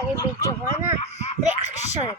sa video ko na reaction.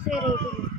Okay, ready na.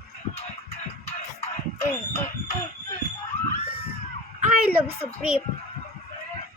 I love sa brief.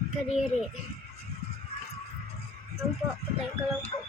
Kadiri. Ang po, patay ko lang po.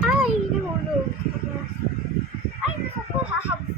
Ay, nahulog. Ay, naku po, hahabot.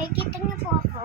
Ay, kita niyo po ako.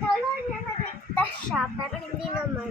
Kala niya nagligtas siya, pero hindi naman.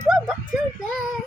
Go back to that.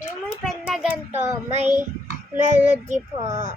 Yung may pen na ganito, may melody po.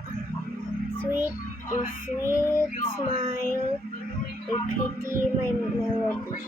Sweet is sweet, smile, a pretty, my melody.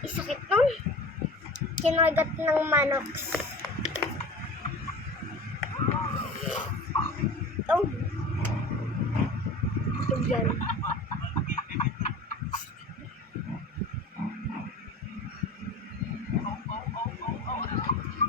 Isakit nun. Kinagat ng manox. Oh. Ito yan.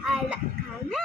Ala ka na.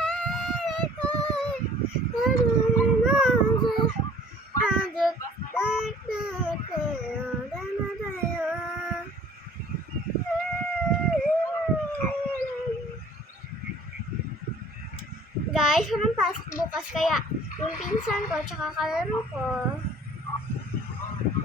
Guys, walang pasok bukas kaya yung pinsan ko tsaka kalaro ko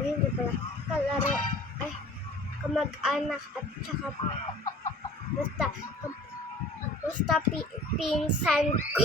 ay hindi pala kalaro ay kamag-anak at tsaka basta pinsan ko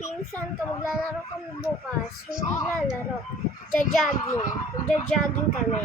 pinsan ko maglalaro kami bukas hindi lalaro jajogging kami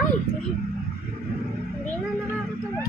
ay hindi na nakakatawa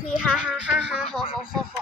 hi ha ha ha ha ho ho ho ho.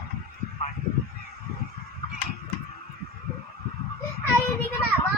Ay, hindi ko na ba?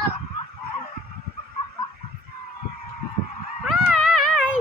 Ay,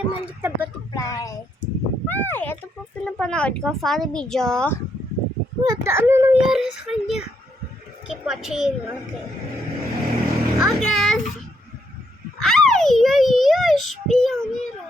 maliit na butterfly. Ay, ito po pinapanood ko. Funny video. What? Ano nangyari sa kanya? Keep watching. Okay. Okay. Ay, spionero.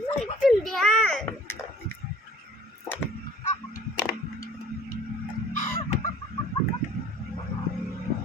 Naiintindihan.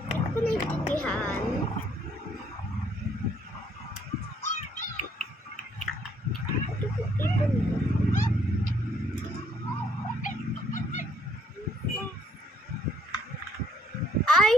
Hindi ko naiintindihan. Ipon mo. Ay!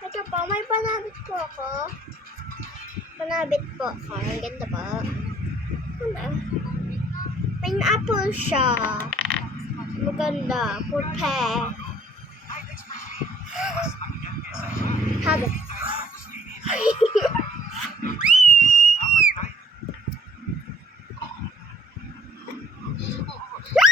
Ito po, may panabit po ako. Panabit po ako. Ang ganda po. Ano? Pineapple siya. Maganda. Puti. Haga.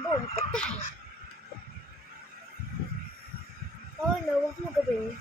Boom, patay. Oh no, huwag mo gawin.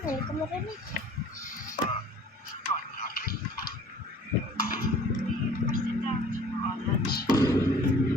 lang, hindi ko marinig.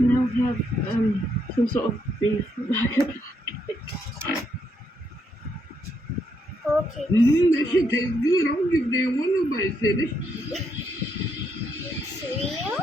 Now we have some sort of beef back at Okay. That shit tastes good. I don't give a damn what nobody said. This It's real?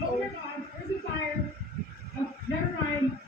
Where's the fire? Oh, never mind.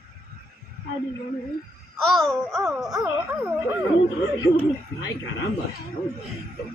Oh. Ay, caramba.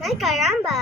Ay, caramba.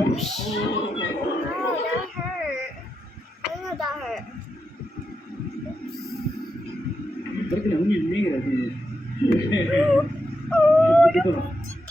Oops. Oh, that hurt. I know that hurt. Creo que la uña es negra.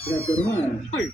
La tu hermana. Ay.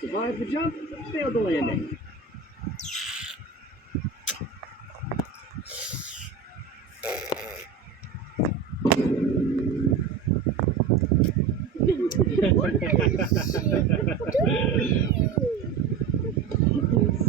Survived the jump, failed the landing.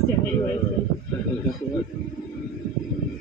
Stay away.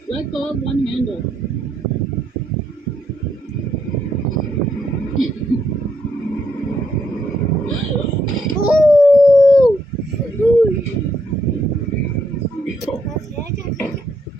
Let go of one handle.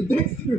Dexter.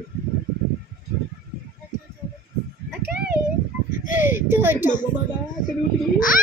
Okay. Do it. Ah!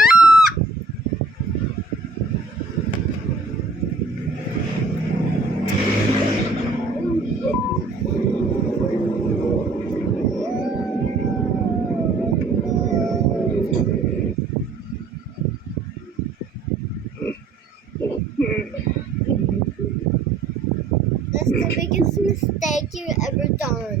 That's the biggest mistake you've ever done.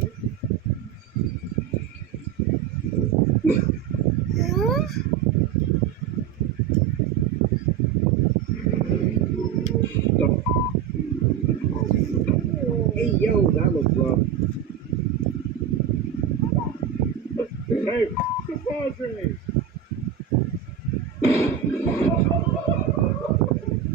Huh? Hey, yo, that looks rough. Hey, compadre.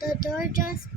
The door just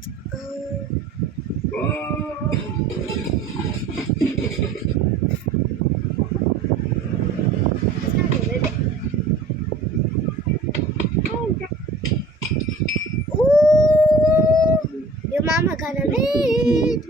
it's not gonna move it. Ooh, your mama got a maid.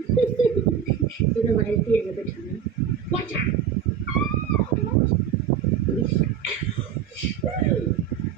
You're the right here every time. Watch out!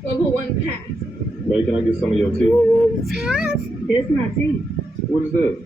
Level 1 pass. May, can I get some of your tea? Ooh, fast. That's not tea. What is that?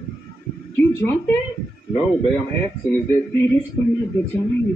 You drunk that? No, babe, I'm asking. Is that... That is from my vagina.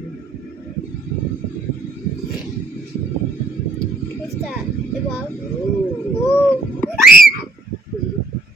What's that? The ball. Oh. Ooh.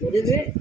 What is it?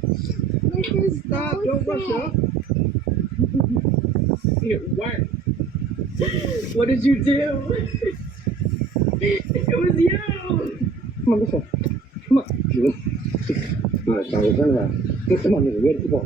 What is Stop, that? don't rush up. It worked. What did you do? It was you. Come on, listen. Come on. Come on, nigga. Ready to go.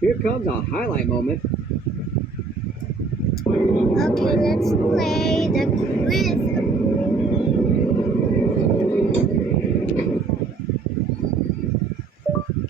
Here comes a highlight moment. Okay, let's play the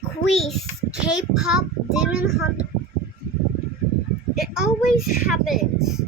quiz. K-pop Demon Hunter. It always happens.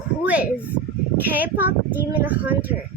Quiz. K-pop Demon Hunter.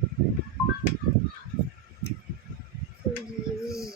Please.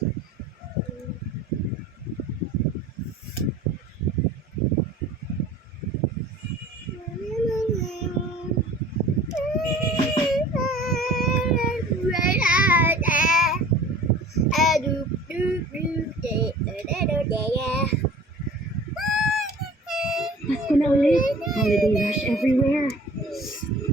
Let's go now, Liz. Holiday rush everywhere.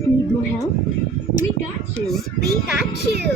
Need more help? We got you. Pikachu.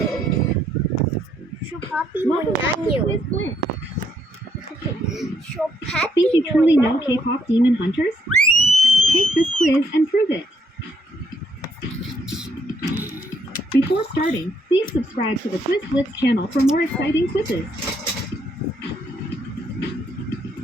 So happy Welcome with back to you. Quiz Bliss. So happy. Think you truly know K-pop demon hunters? Take this quiz and prove it. Before starting, please subscribe to the Quiz Blitz channel for more exciting quizzes.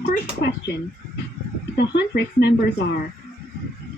First question. The Huntrix members are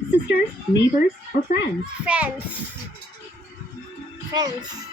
sisters, neighbors, or friends? Friends. Friends.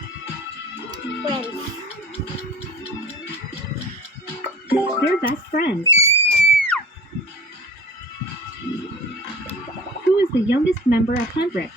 Friends. They're best friends. Who is the youngest member of Huntrix?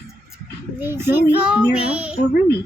This Zoe, is Mira, Zoe. or Rumi?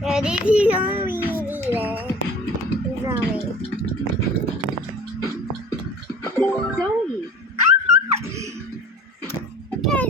Yeah, this is Zoe. Zoe. Zoe! Okay,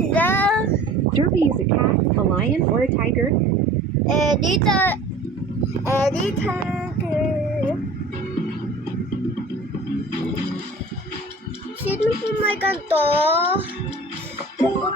Derpy is a cat, a lion, or a tiger? editor. Sino po may ganito?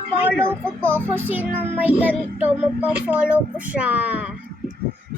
Follow ko po kung sino may ganito. Magpa-follow ko siya.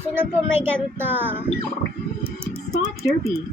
Sino po may ganito? Spot Derpy.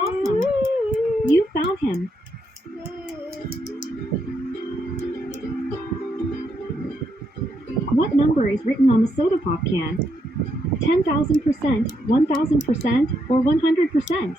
Awesome. You found him. What number is written on the soda pop can? 10,000%, 1,000%, or 100%? 100%.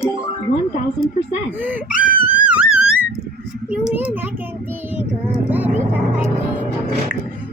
1,000%. You win, I can think of everything.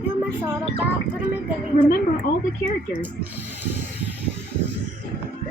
You must sort about, but I'm gonna Remember all the characters.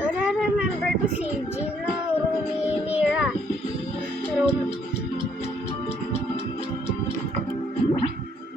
I remember to see Gino, Rumi, Mira.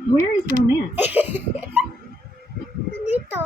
Where is romance? Nandito.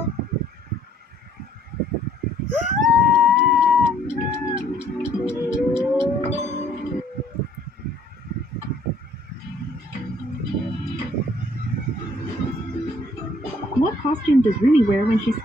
What costume does Rumi wear when she's...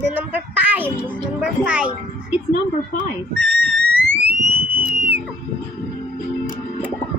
The number 5. Number 5. It's number 5.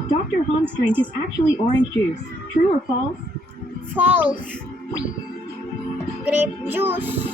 Dr. Han's drink is actually orange juice. True or false? False. Grape juice.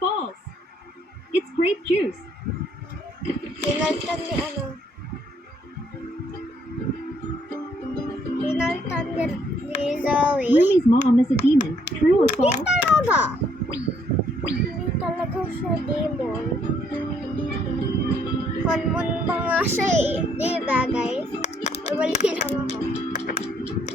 False. It's grape juice. Pinalitan ni ano. Pinalitan ni Zoe. Rumi's mom is a demon. True or false? Hindi talaga. Hindi talaga siya demon. Hanmon ba nga siya eh. Diba guys? Mabalikin lang ako.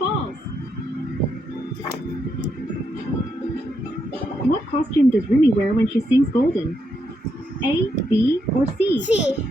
False. What costume does Rumi wear when she sings Golden? A, B, or C? C. C.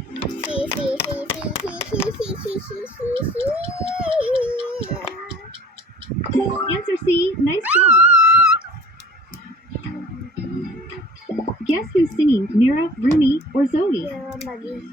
Answer C. Nice job. Guess who's singing? Mira, Rumi, or Zoe? Yeah, buddy.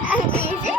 Ang easy.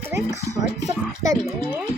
Can I cards of the net?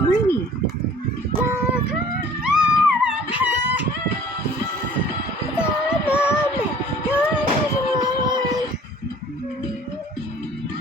Rumi.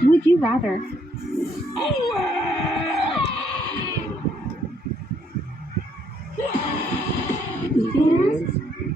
Would you rather?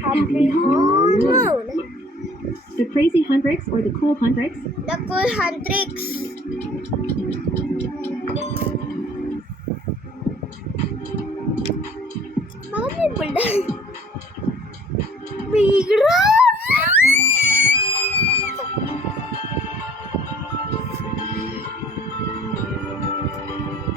Happy honeymoon. The Crazy Huntrix or the Cool Huntrix? The cool Huntrix. Bakit may buldan? Migra!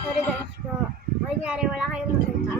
Sorry guys po. Kunyari wala kayong makita.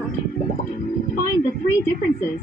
Find the 3 differences.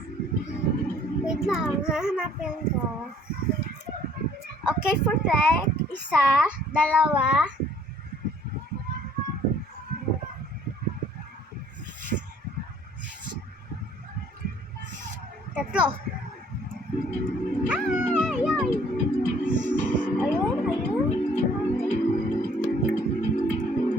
Wait lang, hahanapin ko. Okay, for flag, 1, 2, 3. Ay, ay.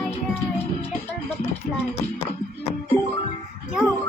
Little butterfly. Yo.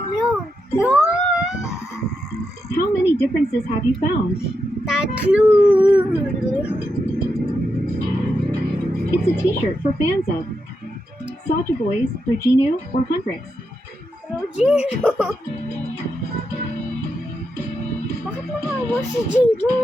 How many differences have you found? Tatlo. It's a t-shirt for fans of Soja Boys, Regino, or Huntrix. Gino. Bakit nakawa si Gino?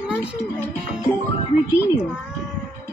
Wala siyang damit. Regino.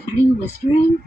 Are you whispering?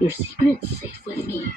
Your secret's safe with me.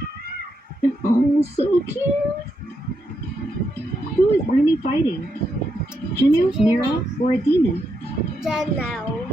Oh, so cute. Who is Rumi fighting? Jinu, Mira, or a demon? Janao.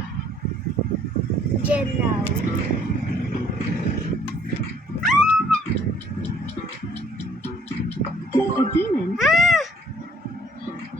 A demon?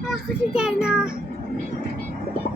Ako si Jana.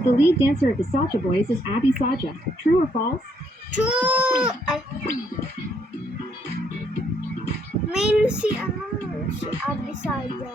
The lead dancer of the Soja Boys is Abby Saja. True or false? True! Ay. Main si Abby Saja.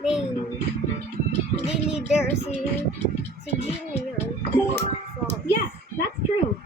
Main. Hindi leader si Junior. Yes, that's true.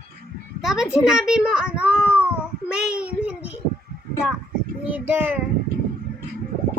Dapat sinabi mo main, hindi leader.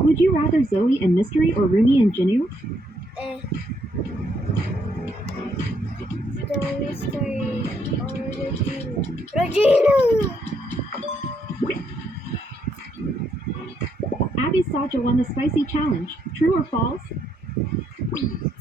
Would you rather Zoe and Mystery or Rumi and Jinu? Mystery or Regina. Abby Saja won the spicy challenge. True or false?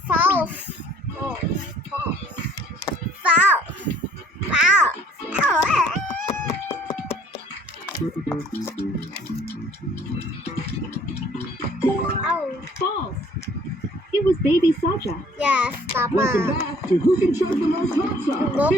False. Oh, False. It was Baby Saja. yes, Papa. Welcome back to Who Can Chug the Most Hot Sauce.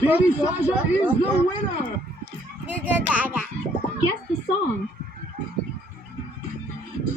Baby Sasha is the winner. Guess the song.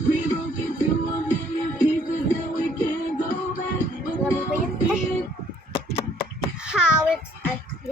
We broke into a million pieces and we can't go back. But Alam ko yun. How it's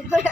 but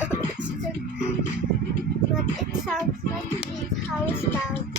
it sounds like it's house down.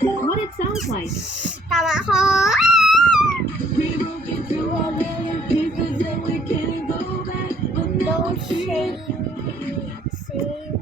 What it sounds like. Tama ko. we broke into a million pieces and we can't go back. But no Don't shame. say.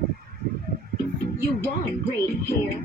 You want great hair.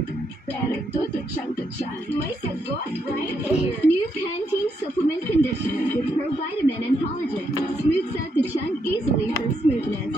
Better do the chunk. My sagot right here. New Pantene Supplement Conditioner with Provitamin and collagen. Smooths out the chunk easily for smoothness.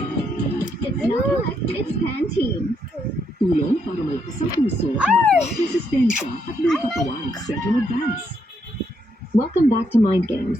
It's not luck, it's Pantene. Tulong para may kasapuso, resistensya at may katawan. Set in advance. Welcome back to Mind Games.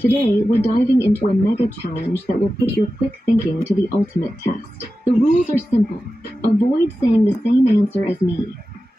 Today, we're diving into a mega challenge that will put your quick thinking to the ultimate test. The rules are simple. Avoid saying the same answer as me.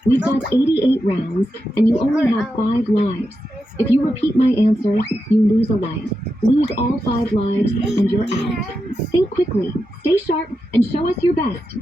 We've got 88 rounds, and you only have 5 lives. If you repeat my answer, you lose a life. Lose all 5 lives, and you're out. Think quickly, stay sharp, and show us your best.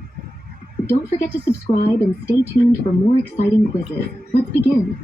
Don't forget to subscribe and stay tuned for more exciting quizzes. Let's begin.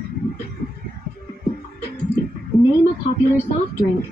Name a popular soft drink.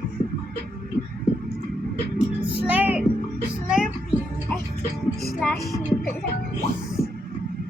Slurpee.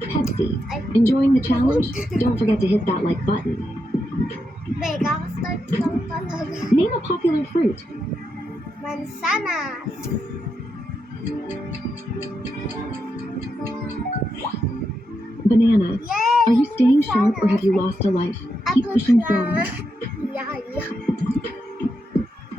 Pepsi. Enjoying the challenge? Don't forget to hit that like button. Kakastart lang talaga. Name a popular fruit. Mansanas. Banana. Yay! Are you staying sharp or have you lost a life? Keep pushing forward. Yeah.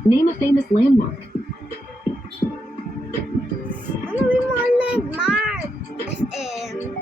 Name a famous landmark. Ano yung mga landmark? SM.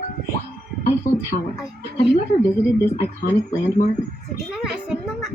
Eiffel Tower. Ay, Have you ever visited this iconic landmark? sige na nga, SM na nga.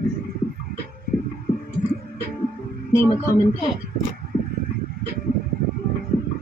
Name a common pet.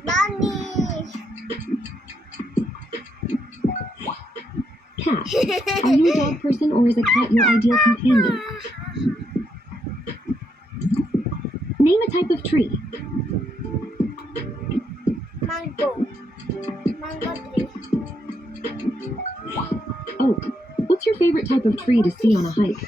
Bunny. Cat. Are you a dog person or is a cat your ideal companion? Name a type of tree. Mango. Mango tree. Oak. What's your favorite type of tree to see on a hike?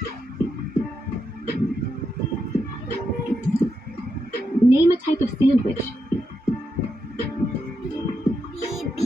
Name a type of sandwich. BB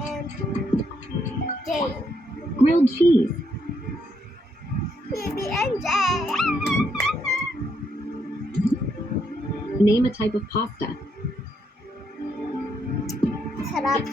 and J. Grilled cheese. Name a type of pasta. Sarap.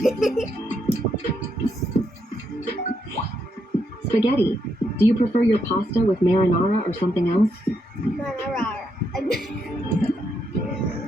Spaghetti. Do you prefer your pasta with marinara or something else? Manarara.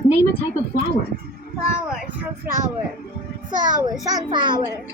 Name a type of flour. Flower, sunflower. Flower, sunflower.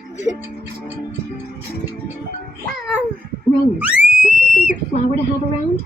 Rose. What's your favorite flower to have around?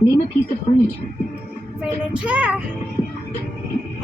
Name a piece of furniture. Furniture.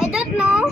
I don't know.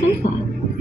Sofa.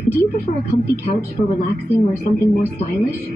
Do you prefer a comfy couch for relaxing or something more stylish?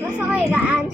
Gusto ko higaan.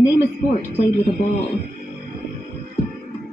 Name a sport played with a ball.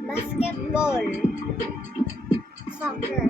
Basketball. Soccer.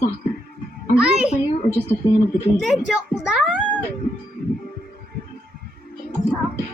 Soccer. Are you a player or just a fan of the game? Hindi, joke lang. Soccer.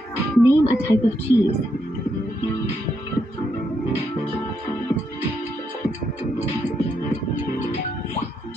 Name a type of cheese.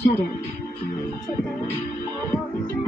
Cheddar.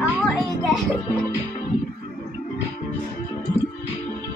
Ako, Aiden.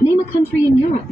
Name a country in Europe.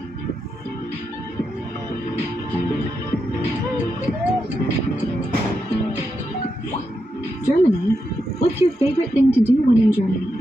Germany. What's your favorite thing to do when in Germany?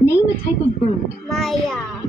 Name a type of bird. Maya.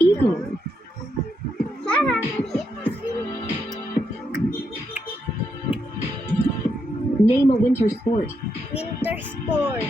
Eagle. Name a winter sport. Winter sport.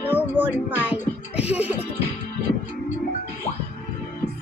Snowball fight.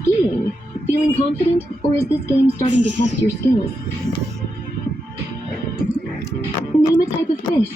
Skiing. Feeling confident, or is this game starting to test your skills? Name a type of fish.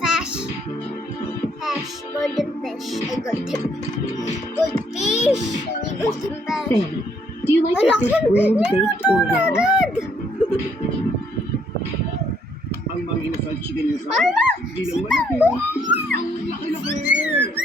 Fish. Fish. Golden fish. Ay, golden fish. Goldfish. Hindi golden fish. Sam. Do you like your fish grilled, baked, or raw? Agad. Ang mga inasal chicken inasal, Ala! di lang malaki. Ang laki-laki!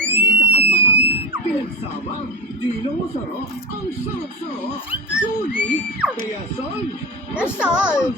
Kita at paa, pinagsama, di lang masarap. Ang sarap-sarap, sulit, kaya sal. Nasol.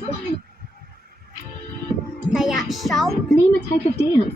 Kaya show. Name a type of dance.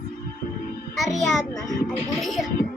Ariana. Ay, Ariana.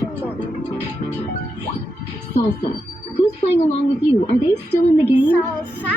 Sumon. Salsa. Who's playing along with you? Are they still in the game? Salsa.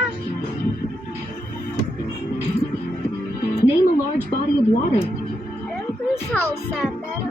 Name a large body of water. Alam ko yung salsa, pero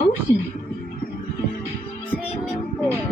Ocean. swimming pool.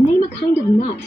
Name a kind of nut.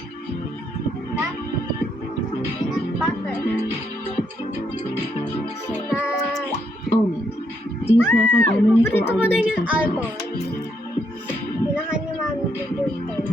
That peanut butter. Sinat. Almond. Do you snack on almonds or Paborito are ko you din into yung something else? almond. Pinahan ni Mami Pipilton.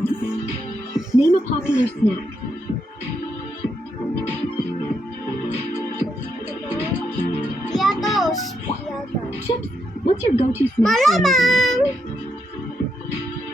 Name a popular snack. Piatos. Piatos. Chips. What's your go-to snack? when you're Malamang!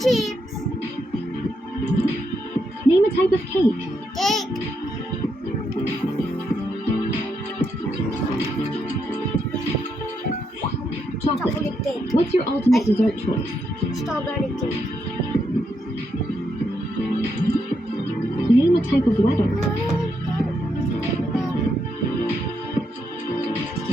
Chips. eating? Name a type of cake. Cake. Chocolate. Chocolate cake. What's your ultimate dessert choice? Strawberry cake. Name a type of weather.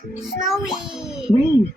Snowy. Rain.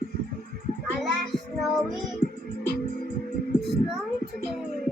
Ala, snowy. Snowy today.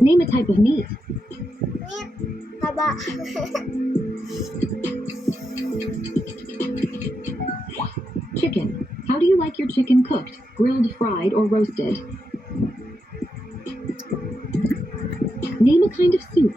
Name a type of meat. Meat. Taba. Chicken. How do you like your chicken cooked? Grilled, fried, or roasted? Name a kind of soup.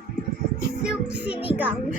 Soup sinigang.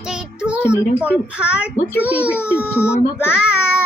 Stay tuned Tomato for soup. part 2. What's your favorite soup to warm up with? Bye.